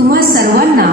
तुम्हा सर्वांना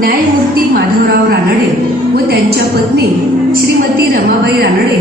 न्यायमूर्ती माधवराव रानडे व त्यांच्या पत्नी श्रीमती रमाबाई रानडे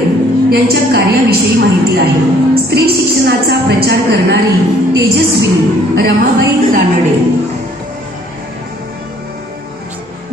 यांच्या कार्याविषयी माहिती आहे. स्त्री शिक्षणाचा प्रचार करणारी तेजस्विनी रमाबाई रानडे.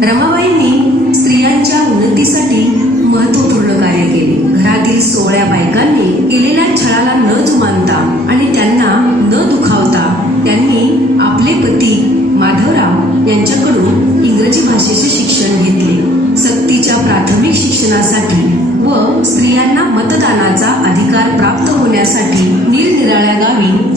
रमाबाईंनी स्त्रियांच्या उन्नतीसाठी महत्त्वपूर्ण कार्य केले. घरातील 16 बायकांनी केलेल्या छळाला न जुमानता आणि त्यांना न दुखावता त्यांनी आपले पती माधवराव यांच्याकडून इंग्रजी भाषेचे शिक्षण घेतले. सक्तीच्या प्राथमिक शिक्षणासाठी व स्त्रियांना मतदानाचा अधिकार प्राप्त होण्यासाठी निरनिराळ्या गावी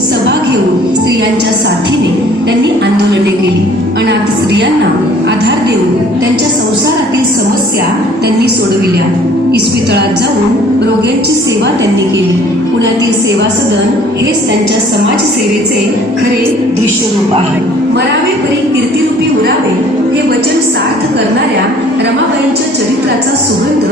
सभा घेऊन स्त्रियांच्या साथीने त्यांनी आंदोलने केली. अनाथ स्त्रियांना आधार देऊन त्यांच्या संसारातील समस्या त्यांनी सोडविल्या. इस्पितळात जाऊन रोग्यांची सेवा त्यांनी केली. पुण्यातील सेवा सदन हेच त्यांच्या समाजसेवेचे खरे दृश्यरूप आहे. मरावे परी कीर्तिरूपी उरावे हे वचन सार्थ करणाऱ्या रमाबाईंच्या चरित्राचा सुगंध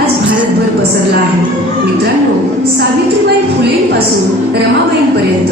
आज भारतभर पसरला आहे. मित्रांनो, सावित्रीबाई फुलेंपासून रमाबाईंपर्यंत,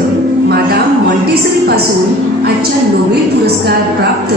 मादाम मॉन्टेसरी पासून आजच्या नोबेल पुरस्कार प्राप्त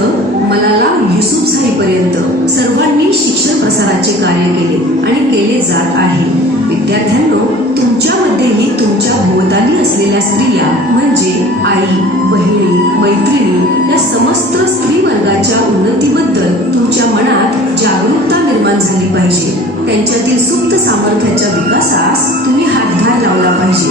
मलाला युसुफझाईपर्यंत सर्वांनी शिक्षण प्रसाराचे कार्य केले आणि केले जात आहे. विद्यार्थ्यांनो, तुमच्यामध्येही तुमच्या भोवताली असलेल्या स्त्रिया म्हणजे आई, बहिणी, मैत्रिणी या समस्त स्त्री वर्गाच्या उन्नतीबद्दल तुमच्या मनात जागरूकता निर्माण झाली पाहिजे. त्यांच्यातील सुप्त सामर्थ्याच्या विकासास तुम्ही हातभार लावला पाहिजे.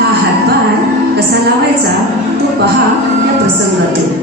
हा हातभार कसा लावायचा तो पहा या प्रसंगातून.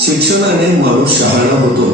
शिक्षणाने माणूस शहाणा होतो.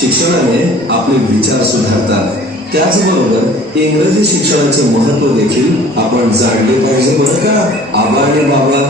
शिक्षणाने आपले विचार सुधारतात. त्याचबरोबर इंग्रजी शिक्षणाचे महत्त्व देखील आपण जाणले पाहिजे बरं का आबा आणि बाबा.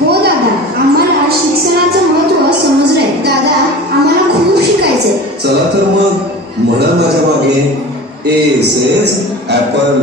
हो दादा, आम्हाला शिक्षणाचं महत्त्व समजलंय. दादा, आम्हाला खूप शिकायचंय. चला तर मग म्हणा माझ्या मागे. A says apple,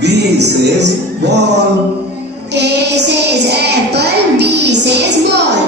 B says ball. A says apple, B says ball.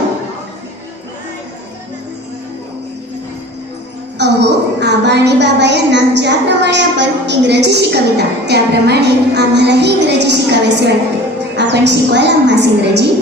अहो, आबा आणि बाबा यांना ज्याप्रमाणे आपण इंग्रजी शिकविता त्याप्रमाणे आम्हालाही इंग्रजी शिकावेसे वाटते. आपण शिकवाल आम्हास इंग्रजी?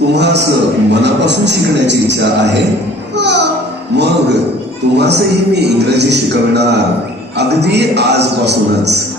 तुम्हास मनापासून शिकण्याची इच्छा आहे? हो. मग तुम्हासही मी इंग्रजी शिकवणार, अगदी आजपासूनच.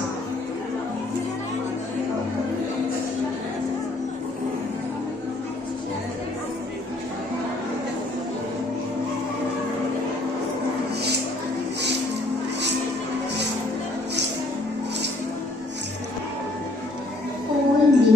Only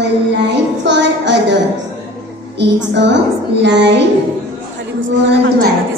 a life for others is a life worthwhile.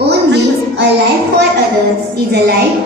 Only a life for others is a life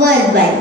worthwhile.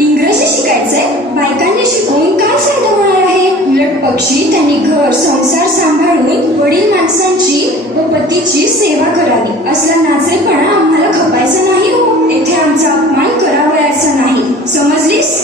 इंग्रजी शिकायचंय? बायकांनी शिकवून काय फायदा होणार आहे? उलट पक्षी त्यांनी घर संसार सांभाळून वडील माणसांची व पतीची सेवा करावी. असला नाचेपणा आम्हाला खपायचा नाही हो. येथे आमचा अपमान करावयाचा नाही, समजलीस?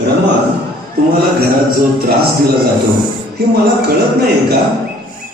रमा, तुम्हाला घरात जो त्रास दिला जातो हे मला कळत नाही का?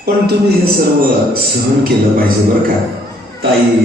पण तुम्ही हे सर्व सहन केलं पाहिजे बरं का. ताई,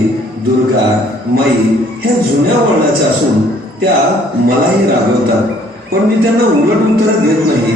दुर्गा, माई ह्या जुन्या वळणाच्या असून त्या मलाही रागवतात, पण मी त्यांना उलट उत्तर देत नाही.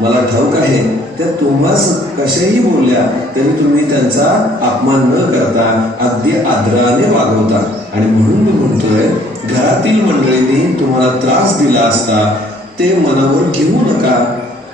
मला ठाऊक आहे त्या तुम्हास कशाही बोलल्या तरी तुम्ही त्यांचा अपमान न करता अगदी आदराने वागवता. आणि म्हणून मी म्हणतोय, घरातील मंडळींनी तुम्हाला त्रास दिला असता ते मनावर घेऊ नका.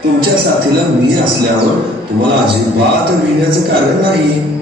तुमच्या साथीला मी असल्यावर तुम्हाला अजिबात भिण्याचं कारण नाही.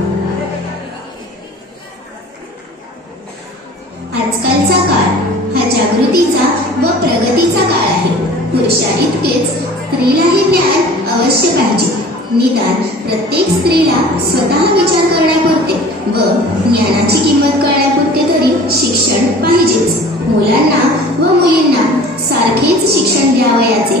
आजकालचा काळ हा जागृतीचा व प्रगतीचा काळ आहे. पुरुषाइतकेच स्त्रीलाही ज्ञान अवश्य पाहिजे. निदान प्रत्येक स्त्रीला स्वतः विचार करण्यापुरते व ज्ञानाची किंमत कळण्यापुरते तरी शिक्षण पाहिजेच. मुलांना व मुलींना सारखेच शिक्षण द्यावयाचे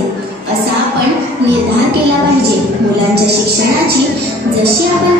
असा आपण निर्धार केला पाहिजे. मुलांच्या शिक्षणाची जशी आपण